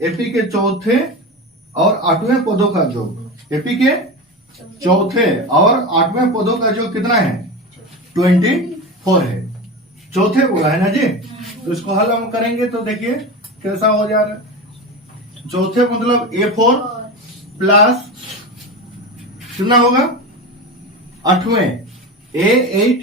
AP के चौथे और आठवें पदों का योग, एपी के चौथे और आठवें पदों का योग कितना है? 24 है। चौथे बोला है ना जी, तो इसको हल हम करेंगे तो देखिए कैसा हो जा रहा है। चौथे मतलब A4 प्लस कितना होगा? आठवें A8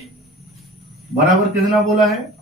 बराबर कितना बोला है?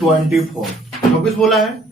24 बोला है।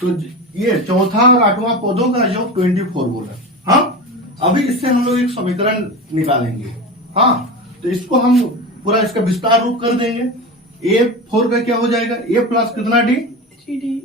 तो ये चौथा और आठवां पदों का योग 24 बोला। हाँ, अभी इससे हम लोग एक समीकरण निकालेंगे। हाँ, तो इसको हम पूरा इसका विस्तार रूप कर देंगे। A4 का क्या हो जाएगा? A प्लस कितना D?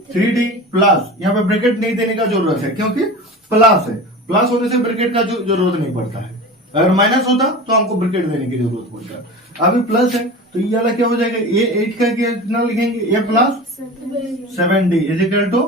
3D प्लस, यहाँ पे ब्रैकेट नहीं देने का जरूरत है क्योंकि प्लस है। प्लस होने से ब्रैकेट का जरूरत नहीं पड़ता है। अगर माइनस होता तो हमको ब्रैकेट देने की जरूरत पड़ता है। अभी प्लस है तो ये वाला क्या हो जाएगा? A8 का कितना लिखेंगे? A plus 7D is equal to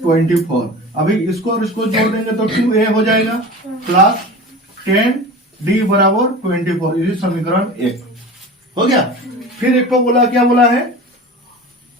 24। अभी इसको और इसको जोड़ देंगे तो 2A हो जाएगा प्लस 10D बराबर 24। ये समीकरण 1 हो गया। फिर एक तो बोला, क्या बोला है?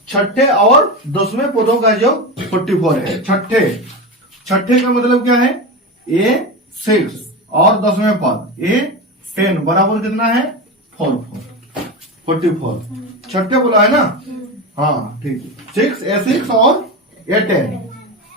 छठे और 10वें पदों का जो 44 है। छठे का मतलब क्या है? A6 और 10वें पद A10 बराबर कितना है? 44। छठे बोला है ना? हाँ ठीक है। A6 और A10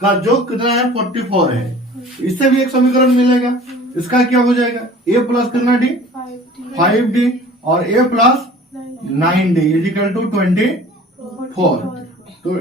का जो कितना है? 44 है। इससे भी एक समीकरण मिलेगा। इसका क्या हो जाएगा? A प्लस कितना D? 5D और A plus 9D is equal to 24। तो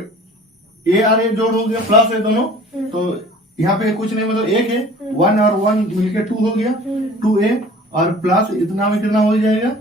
A और A जोड़ हो गया, प्लस है दोनों, तो यहाँ पे कुछ नहीं मतलब एक है, 1 और 1 मिलके 2 हो गया, 2A और प्लस इतना में कितना हो जाएगा?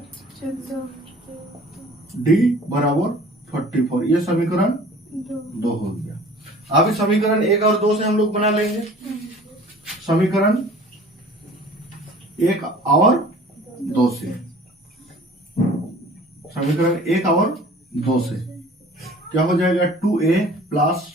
D बराबर 44। ये समीकरण 2 हो गया। अभी समीकरण 1 और 2 से हम लोग बना लेंगे। समीकरण 1 और 2 से, समीकरण 1 और 2 से क्या हो जाएगा? 2A प्लस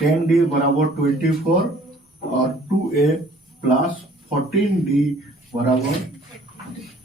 10D बराबर 24 और 2A प्लस 14D बराबर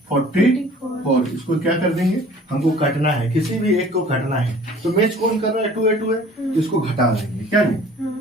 44। इसको क्या कर देंगे? हमको काटना है, किसी भी एक को काटना है। तो मैच कौन कर रहा है? 2A तो इसको घटा देंगे। क्या जी?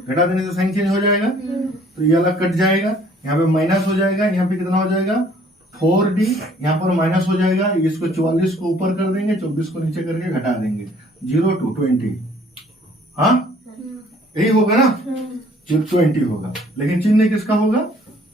घटा देने से साइन चेंज हो जाएगा, तो ये अलग कट जाएगा। यहाँ पे माइनस हो जाएगा, यहाँ पे कितना हो जाएगा? 4D। यहाँ पर माइनस हो जाएगा, इसको 44 को ऊपर कर देंगे, 24 को नीचे करके घटा देंगे। 0 to 20। हाँ, यही होगा ना? 20 होगा, लेकिन चिन्ह किसका होगा?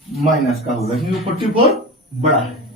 माइनस का होगा, क्योंकि 44 बड़ा है।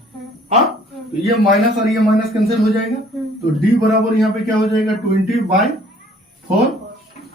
हाँ, तो ये माइनस और ये माइनस कैंसिल हो जाएगा, तो D बराबर यहाँ पे क्या हो जाएगा? 20/4,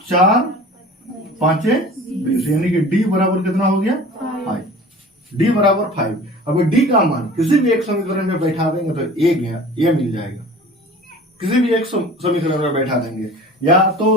4 5 20, यानी कि D बराबर कितना हो गया? 5। D बराबर 5। अब D का मान किसी भी एक समीकरण में बैठा देंगे तो A मिल जाएगा। किसी भी एक समीकरण में बैठा देंगे, या तो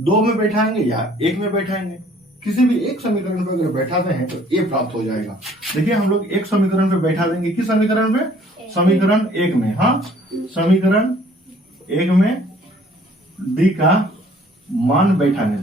2 में बैठाएंगे या 1 में बैठाएंगे। किसी भी एक समीकरण पे अगर बैठाते हैं तो A प्राप्त हो जाएगा। देखिए हम लोग एक समीकरण पे बैठा देंगे। किस समीकरण पे? समीकरण 1 में। हाँ, समीकरण 1 में D का मान बैठाने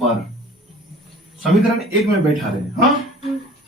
पर समीकरण 1 में बैठा रहे। हाँ,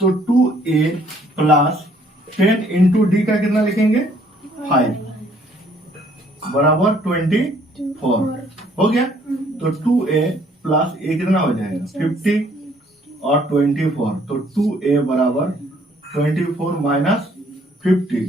तो 2A प्लस 10 इंटू D का कितना लिखेंगे? 5 बराबर 24 हो गया। तो 2A प्लस A कितना हो जाएगा? 50 और 24, तो 2A बराबर 24 माइनस 50।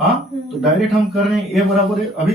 हाँ, तो डायरेक्ट हम कर रहे हैं A बराबर है, अभी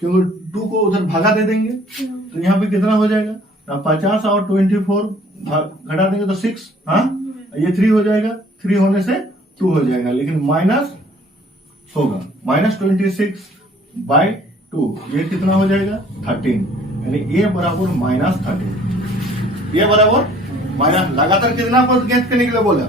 क्योंकि 2 को उधर भागा दे देंगे, तो यहाँ पे कितना हो जाएगा? 50 और 24 घटा देंगे तो 6। हाँ, ये 3 हो जाएगा, 3 होने से 2 हो जाएगा, लेकिन माइनस होगा, -26/2। ये कितना हो जाएगा? 13, यानी A बराबर -13। ये बराबर माइनस, लगातार कितना पद ज्ञात करने के लिए बोला?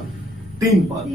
3 पद,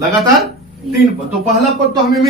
लगातार 3 पद। तो पहला पद तो हमें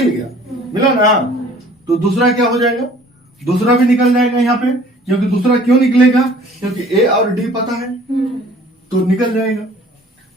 मिला ना, तो दूसरा क्या हो जाएगा? दूसरा भी निकल जाएगा यहाँ पे, क्योंकि दूसरा क्यों निकलेगा? क्योंकि A और D पता है, तो निकल जाएगा।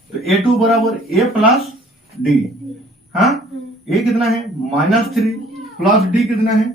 तो A2 बराबर A प्लस D। हाँ, A कितना है? -3 प्लस D कितना है?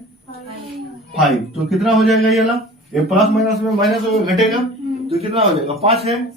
5। तो कितना हो जाएगा? ये वाला A प्लस माइनस में माइनस घटेगा, तो कितना हो जाएगा? 5 है,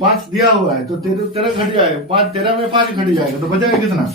5 दिया हुआ है, तो 13 घट जाएगा, 5 13 में 5 घट जाएगा, तो बचेगा कितना?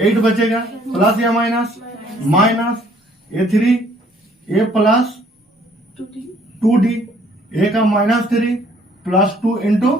8 बचेगा। प्लस या minus? Minus A3 A plus 2d, a का -3 प्लस 2 इंटू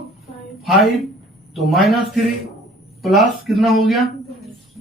5 तो -3 प्लस कितना हो गया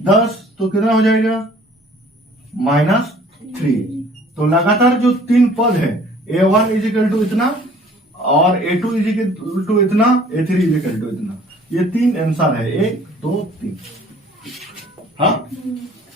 10 तो कितना हो जाएगा -3। तो लगातार जो 3 पद है a1 इजिकल टू इतना और a2 इजिकल टू इतना, a3 इजिकल टू इतना, ये 3 आंसर है 1 2 3। हाँ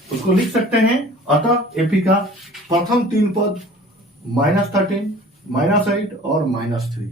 उसको लिख सकते हैं। अतः एपी का प्रथम 3 पद -13 -8 और -3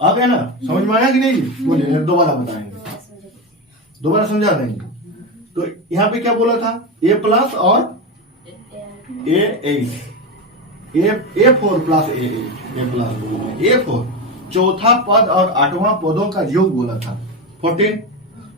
आ गया ना। समझ में आया कि नहीं? बोलिए दोबारा बताएंगे, दोबारा समझा देंगे। तो यहाँ पे क्या बोला था a प्लस और a8 a4 plus a8 a plus a4 चौथा पद और 8वां पदों का योग बोला था 14।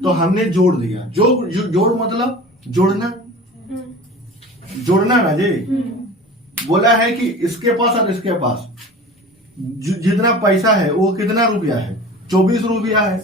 तो हमने जोड़ दिया। जोड़ मतलब जोड़ना, जोड़ना ना जी। बोला है कि इसके पास और इसके पास जितना पैसा है वो कितना रुपया है 24 रुपया है।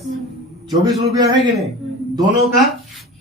24 रुपया है कि नहीं? दोनों का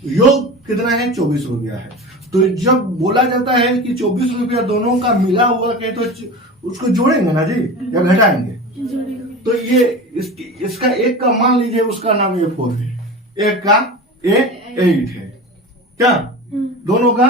योग कितना है 24 रुपया है। तो जब बोला जाता है कि 24 रुपया दोनों का मिला हुआ के तो उसको जोड़ेंगे ना जी या घटाएंगे? तो ये इसका एक का मान लीजिए उसका नाम A4 है, एक का A8 है क्या दोनों का।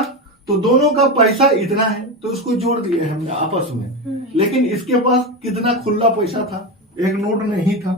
तो दोनों का पैसा इतना है तो उसको जोड़ दिए हमने आपस में। लेकिन इसके पास कितना खुला पैसा था, एक नोट नहीं था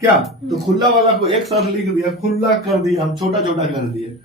क्या, तो खुला वाला को एक साथ लिख दिया, खुला कर दिया, हम छोटा छोटा कर दिए,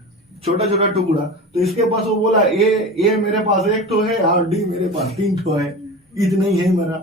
छोटा छोटा टुकड़ा। तो इसके पास वो बोला ए मेरे पास 1 ठो है और डी मेरे पास 3 ठो है, इतना ही है मेरा।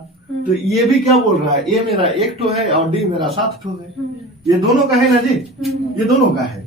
तो ये भी क्या बोल रहा है, ए मेरा 1 ठो है और डी मेरा 7 ठो है। ये दोनों का है ना जी, ये दोनों का है,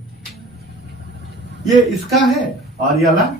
ये इसका है और ये वाला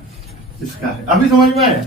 इसका है। अभी समझ में आया?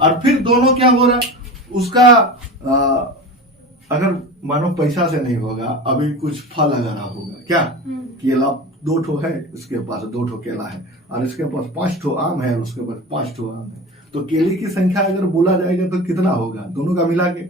और फिर दोनों क्या हो रहा है उसका अगर मानो पैसा से नहीं होगा, अभी कुछ फल अगर होगा क्या, केला 2 ठो है, इसके पास 2 ठो केला है और इसके पास 5 ठो आम है और उसके पास 5 ठो आम है। तो केले की संख्या अगर बोला जाएगा तो कितना होगा दोनों का मिला के?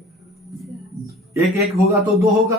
1 होगा तो 2 होगा,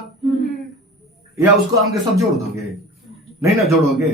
या उसको आम के साथ जोड़ दोगे? नहीं ना जोड़ोगे।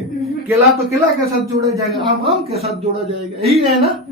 केला तो केला के साथ जोड़ा जाएगा, आम आम के साथ जोड़ा जाएगा, यही है ना।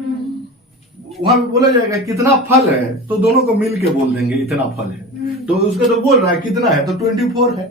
वहां पे बोला जाएगा कितना फल है तो दोनों को मिल के बोल देंगे इतना फल है। तो उसका तो बोल रहा है कितना है तो 24 है।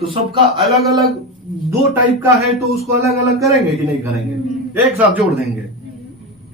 तो सबका अलग अलग 2 टाइप का है तो उसको अलग अलग करेंगे कि नहीं करेंगे? एक साथ जोड़ देंगे।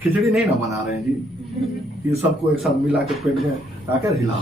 खिचड़ी नहीं ना बना रहे हैं जी, ये सबको एक साथ मिला के पेट में आकर हिला,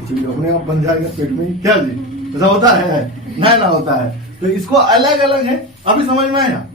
खिचड़ी अपने आप बन जाएगा पेट में क्या जी? ऐसा होता है? नहीं ना होता है। तो इसको अलग अलग है। अभी समझ में आया?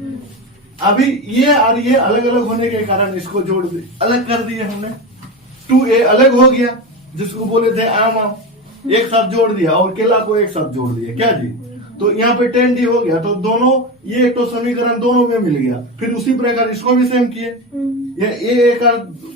अभी ये और ये अलग अलग होने के कारण इसको जोड़ दिए, अलग कर दिए हमने। 2a अलग हो गया जिसको बोले थे आम आम, एक साथ जोड़ दिया, और केला को एक साथ जोड़ दिया क्या जी। तो यहाँ पे 10d हो गया। तो दोनों ये एक तो समीकरण दोनों में मिल गया। फिर उसी प्रकार इसको भी सेम किए, ये एक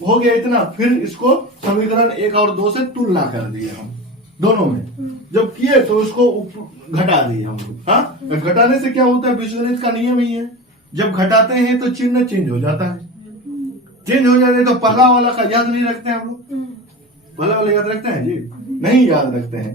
हो गया इतना, फिर इसको समीकरण 1 और 2 से तुलना कर दिए हम दोनों में। जब किए तो उसको घटा दिए हम लोग। हाँ, घटाने से क्या होता है, बीजगणित का नियम ही है, जब घटाते हैं तो चिन्ह चेंज हो जाता है। चेंज हो जाते हैं तो पहला वाला का याद नहीं रखते हैं हम लोग। पहला वाला याद रखते हैं जी? नहीं याद रखते हैं,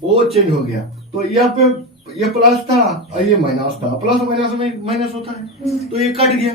वो चेंज हो गया। तो यहाँ पे ये प्लस था और ये माइनस था, प्लस माइनस में माइनस होता है, तो ये कट गया,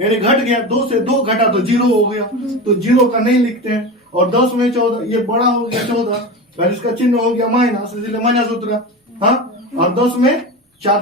यानी घट गया। 2 से 2 घटा तो 0 हो गया, तो 0 का नहीं लिखते हैं। और 10 में 14, ये बड़ा हो गया 14 और इसका चिन्ह हो गया माइनस, इसलिए माइनस उतरा। हाँ, और 10 में 4,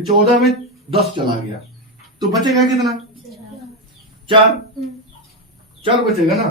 14 में 10 चला गया, तो बचेगा कितना? 4 बचेगा ना।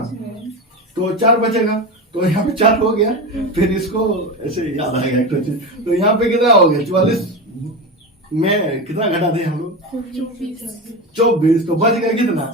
तो 4 बचेगा, तो यहाँ पे 4 हो गया। फिर इसको ऐसे याद आ गया एक तो चीज, तो यहाँ पे कितना हो गया? 44 में कितना घटा दिए हम लोग? 24। तो बच गया कितना?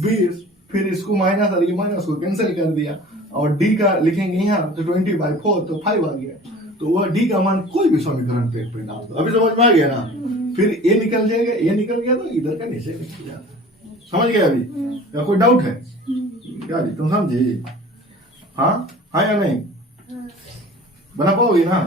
20। फिर इसको माइनस और ये माइनस को कैंसिल कर दिया, और डी का लिखेंगे यहाँ तो 20/4 तो 5 आ गया। तो वह डी का मान कोई भी समीकरण पे डाल दो। अभी समझ में आ गया ना? फिर ए निकल जाएगा, ये निकल गया तो इधर का नीचे निकल जाता है। समझ गया अभी? या कोई डाउट है क्या जी? तुम समझे? हाँ हाँ या नहीं? बना पाओगे ना?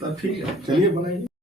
तो ठीक है, चलिए बनाइए।